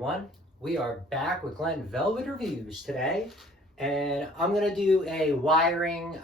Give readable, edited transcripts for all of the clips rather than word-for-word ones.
everyone. We are back with Glenn Velvet Reviews today, and I'm going to do a wiring,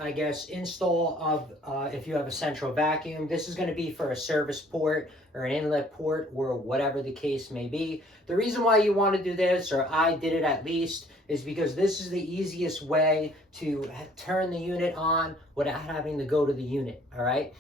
install of if you have a central vacuum. This is going to be for a service port or an inlet port or whatever the case may be. The reason why you want to do this, or I did it at least, is because this is the easiest way to turn the unit on without having to go to the unit, all right?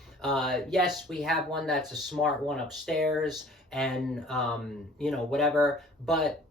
Yes, we have one that's a smart one upstairs, and whatever, but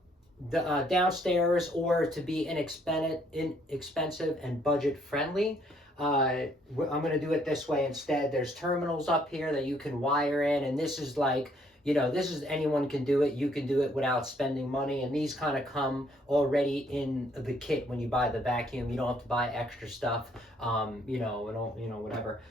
the downstairs, or to be inexpensive and budget friendly, I'm going to do it this way instead. There's terminals up here that you can wire in, and this is like, this is, anyone can do it. You can do it without spending money, and these kind of come already in the kit when you buy the vacuum. You don't have to buy extra stuff, whatever.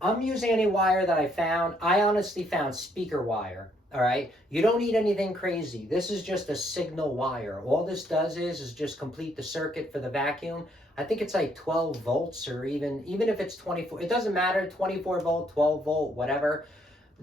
I'm using any wire that I found. I honestly found speaker wire, all right? You don't need anything crazy. This is just a signal wire. All this does is just complete the circuit for the vacuum. I think it's like 12 volts, or even if it's 24, it doesn't matter, 24 volt, 12 volt, whatever.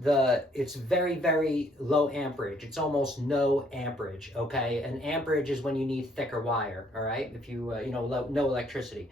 It's very, very low amperage. It's almost no amperage, okay? An amperage is when you need thicker wire, all right? If you, no electricity.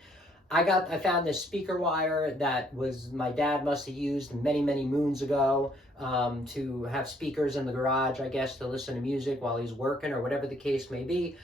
I found this speaker wire that my dad must have used many, many moons ago to have speakers in the garage, I guess, to listen to music while he's working or whatever the case may be.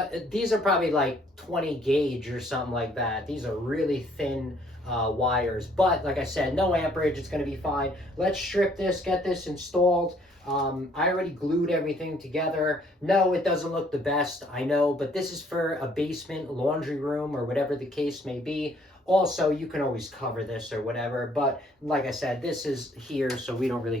These are probably like 20 gauge or something like that. These are really thin wires, but like I said, no amperage, it's going to be fine. Let's strip this, get this installed. I already glued everything together. No, it doesn't look the best, I know, but this is for a basement, laundry room, or whatever the case may be. Also, you can always cover this or whatever, but like I said, this is here, so we don't really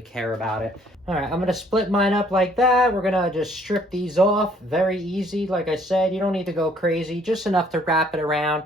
care about it. All right, I'm gonna split mine up like that. We're gonna just strip these off. Very easy, like I said, you don't need to go crazy, just enough to wrap it around.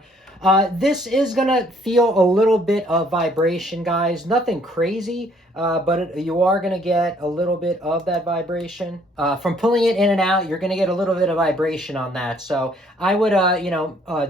This is gonna feel a little bit of vibration, guys. Nothing crazy, but you are gonna get a little bit of that vibration. From pulling it in and out, you're gonna get a little bit of vibration on that. So I would,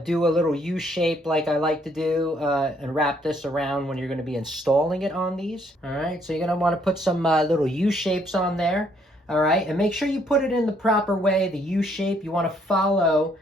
do a little U shape like I like to do, and wrap this around when you're gonna be installing it on these. All right, so you're gonna wanna put some little U shapes on there. All right, and make sure you put it in the proper way, the U shape. You wanna follow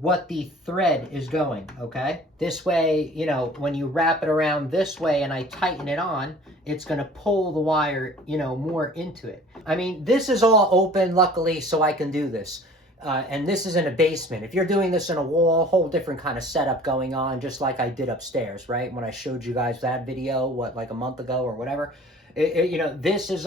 what the thread is going, okay? This way, when you wrap it around this way and I tighten it on, it's gonna pull the wire, more into it. I mean, this is all open, luckily, so I can do this. And this is in a basement. If you're doing this in a wall, whole different kind of setup going on, just like I did upstairs, right? When I showed you guys that video, like a month ago or whatever. This is,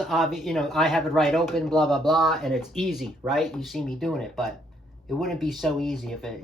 I have it right open, blah, blah, blah, and it's easy, right? You see me doing it, but it wouldn't be so easy if it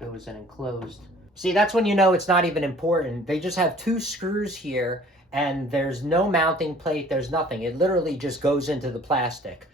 was an enclosed. See, that's when you know it's not even important. They just have 2 screws here, and there's no mounting plate, there's nothing. It literally just goes into the plastic.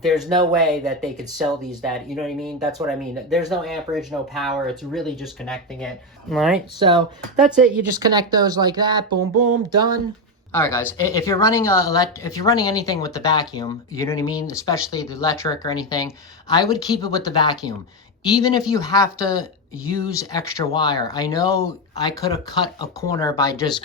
There's no way that they could sell these you know what I mean? That's what I mean. There's no amperage, no power. It's really just connecting it. All right, so that's it. You just connect those like that. Boom, boom, done. All right, guys, if you're running anything with the vacuum, you know what I mean, especially the electric or anything, I would keep it with the vacuum. Even if you have to use extra wire, I know I could have cut a corner by just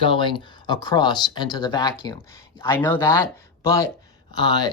going across into the vacuum. I know that, but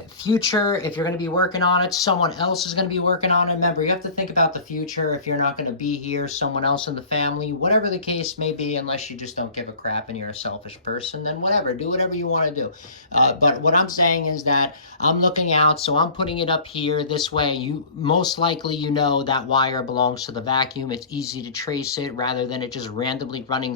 future, if you're going to be working on it, someone else is going to be working on it. Remember, you have to think about the future. If you're not going to be here, someone else in the family, whatever the case may be, unless you just don't give a crap and you're a selfish person, then whatever, do whatever you want to do. But what I'm saying is that I'm looking out, so I'm putting it up here this way. You most likely, that wire belongs to the vacuum. It's easy to trace it rather than it just randomly running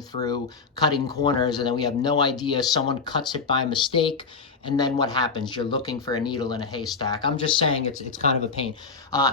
through, cutting corners, and then we have no idea. Someone cuts it by mistake, and then what happens? You're looking for a needle in a haystack. I'm just saying it's kind of a pain.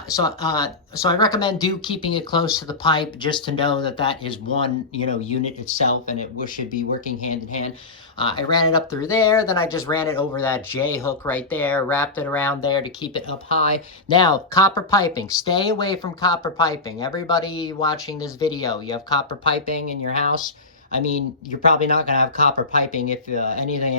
So I recommend keeping it close to the pipe, just to know that is one, unit itself, and it should be working hand in hand. I ran it up through there, then I just ran it over that J hook right there, wrapped it around there to keep it up high. Now, copper piping. Stay away from copper piping. Everybody watching this video, you have copper piping in your house. I mean, you're probably not going to have copper piping if anything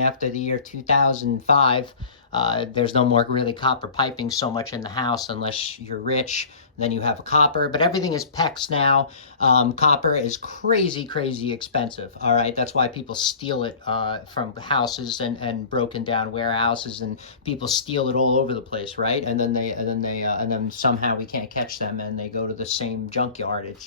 after the year 2005. There's no more really copper piping so much in the house unless you're rich. Then you have a copper, but everything is PEX now. Copper is crazy, crazy expensive. All right, that's why people steal it from houses and broken down warehouses, and people steal it all over the place, right? And then somehow we can't catch them, and they go to the same junkyard. It's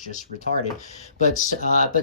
just retarded. But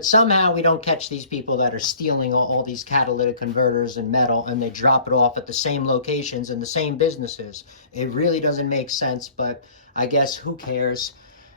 somehow we don't catch these people that are stealing all these catalytic converters and metal, and they drop it off at the same locations and the same businesses. It really doesn't make sense, but I guess who cares?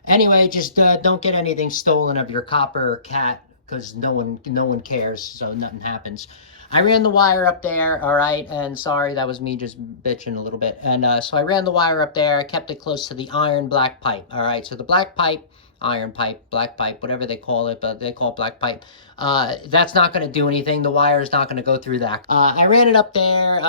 Anyway, just don't get anything stolen of your copper or cat, because no one cares, so nothing happens. I ran the wire up there, all right, and sorry, that was me just bitching a little bit. And so I ran the wire up there. I kept it close to the iron black pipe, all right. So the black pipe, iron pipe, black pipe, whatever they call it, but they call it black pipe. That's not going to do anything. The wire is not going to go through that. I ran it up there,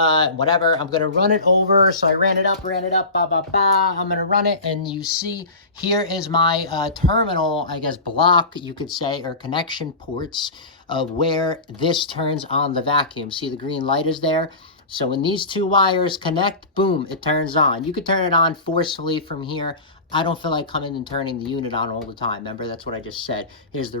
whatever. I'm going to run it over. So I ran it up, ba, ba, ba. I'm going to run it, and you see here is my terminal, I guess, block, you could say, or connection ports of where this turns on the vacuum. See the green light is there? So when these two wires connect, boom, it turns on. You could turn it on forcefully from here. I don't feel like coming and turning the unit on all the time. Remember, that's what I just said. Here's the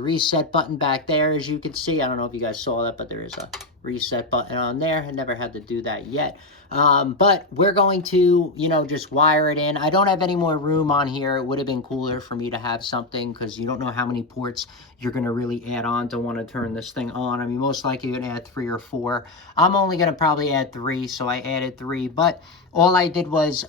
reset button back there, as you can see. I don't know if you guys saw that, but there is a reset button on there. I never had to do that yet. But we're going to, just wire it in. I don't have any more room on here. It would have been cooler for me to have something, because you don't know how many ports you're going to really add on to want to turn this thing on. I mean, most likely you're going to add 3 or 4. I'm only going to probably add 3, so I added 3. But all I did was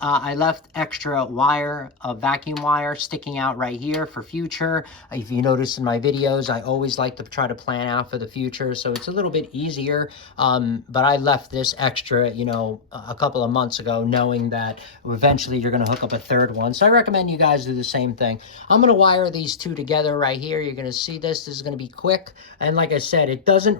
I left extra wire, vacuum wire, sticking out right here for future. If you notice in my videos, I always like to try to plan out for the future, so it's a little bit easier. But I left this extra, a couple of months ago, knowing that eventually you're going to hook up a third one. So I recommend you guys do the same thing. I'm going to wire these two together right here. You're going to see this. This is going to be quick. And like I said, it doesn't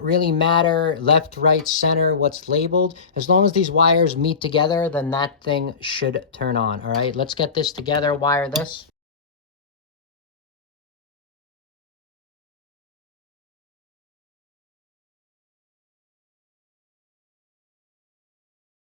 really matter left, right, center, what's labeled. As long as these wires meet together, then that thing should turn on. All right, let's get this together, wire this.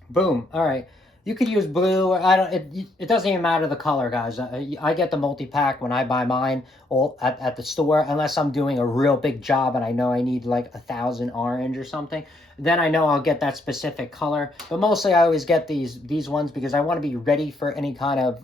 Boom. All right. You could use blue. Or I don't. It doesn't even matter the color, guys. I get the multi-pack when I buy mine all at the store, unless I'm doing a real big job and I know I need like 1,000 orange or something. Then I know I'll get that specific color. But mostly I always get these ones because I want to be ready for any kind of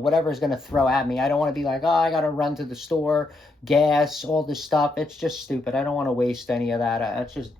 whatever's going to throw at me. I don't want to be like, oh, I got to run to the store, gas, all this stuff. It's just stupid. I don't want to waste any of that. It's just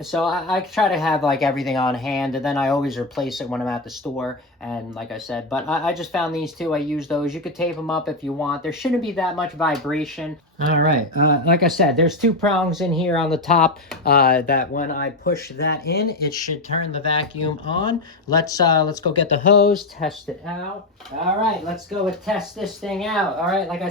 so I try to have like everything on hand, and then I always replace it when I'm at the store. And like I said, but I just found these two. I use those. You could tape them up if you want. There shouldn't be that much vibration. All right. Like I said, there's 2 prongs in here on the top that when I push that in, it should turn the vacuum on. Let's go get the hose, test it out. All right, let's go and test this thing out. All right, like I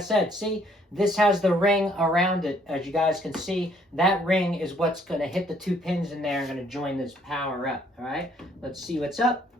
said, see, this has the ring around it. As you guys can see, that ring is what's going to hit the 2 pins in there and going to join this power up. All right, let's see what's up.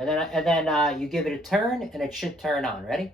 And then you give it a turn, and it should turn on. Ready?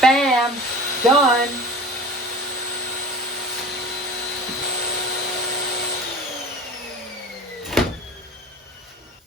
Bam! Done!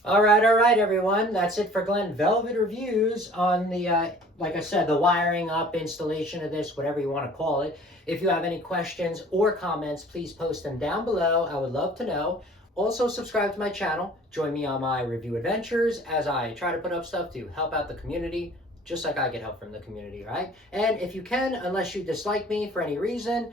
All right, everyone. That's it for Glenn Velvet Reviews on the, like I said, the wiring up, installation of this, whatever you want to call it. If you have any questions or comments, please post them down below. I would love to know. Also, subscribe to my channel. Join me on my review adventures as I try to put up stuff to help out the community, just like I get help from the community, right? And if you can, unless you dislike me for any reason,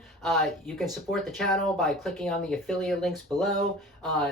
you can support the channel by clicking on the affiliate links below.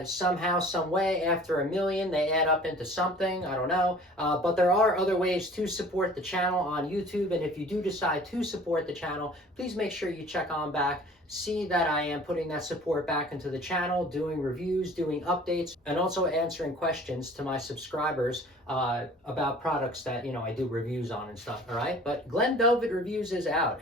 Somehow, some way, after 1 million, they add up into something. I don't know. But there are other ways to support the channel on YouTube. And if you do decide to support the channel, please make sure you check on back. See that I am putting that support back into the channel, doing reviews, doing updates, and also answering questions to my subscribers about products that, I do reviews on and stuff, all right? But Glenn Velvet Reviews is out.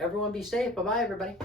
Everyone be safe. Bye-bye, everybody.